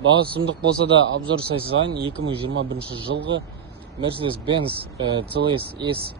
Баға сұмдық болса да обзор жасайын. 2021 жылғы Mercedes-Benz CLS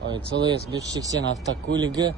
580 автокөлігі,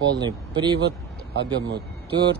полный привод, объемы 4,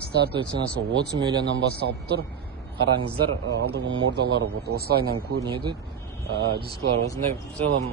стартовый ценасы 30 миллионнан басталып тұр. Қараңыздар, алдыңғы мордалары осылайынан көрінеді. Дисклар осындай, в целом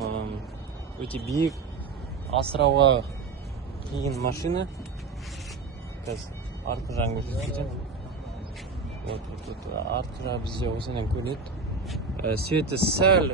өте биік, асырауға қиын машина. Қазір артқы жағын көрсетіп кетемін. Артқы жағы бізде осыдан көрінеді. Светі сәл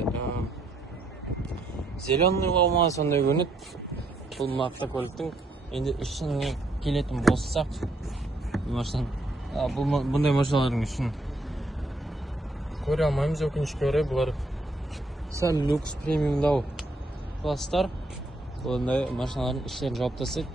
зеленый ма сондай көрінеді. Бұл автокөліктің енді ішіне келетін болсақ, бұндай машиналардың үшін көре алмаймыз, өкінішке орай. Бұлар сәл люкс премиумдау класстар. Бұндай машиналардың іштерін жауып тастайды.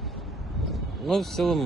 В целом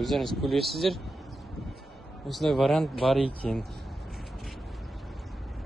өздеріңіз көресіздер, осындай вариант бар екен.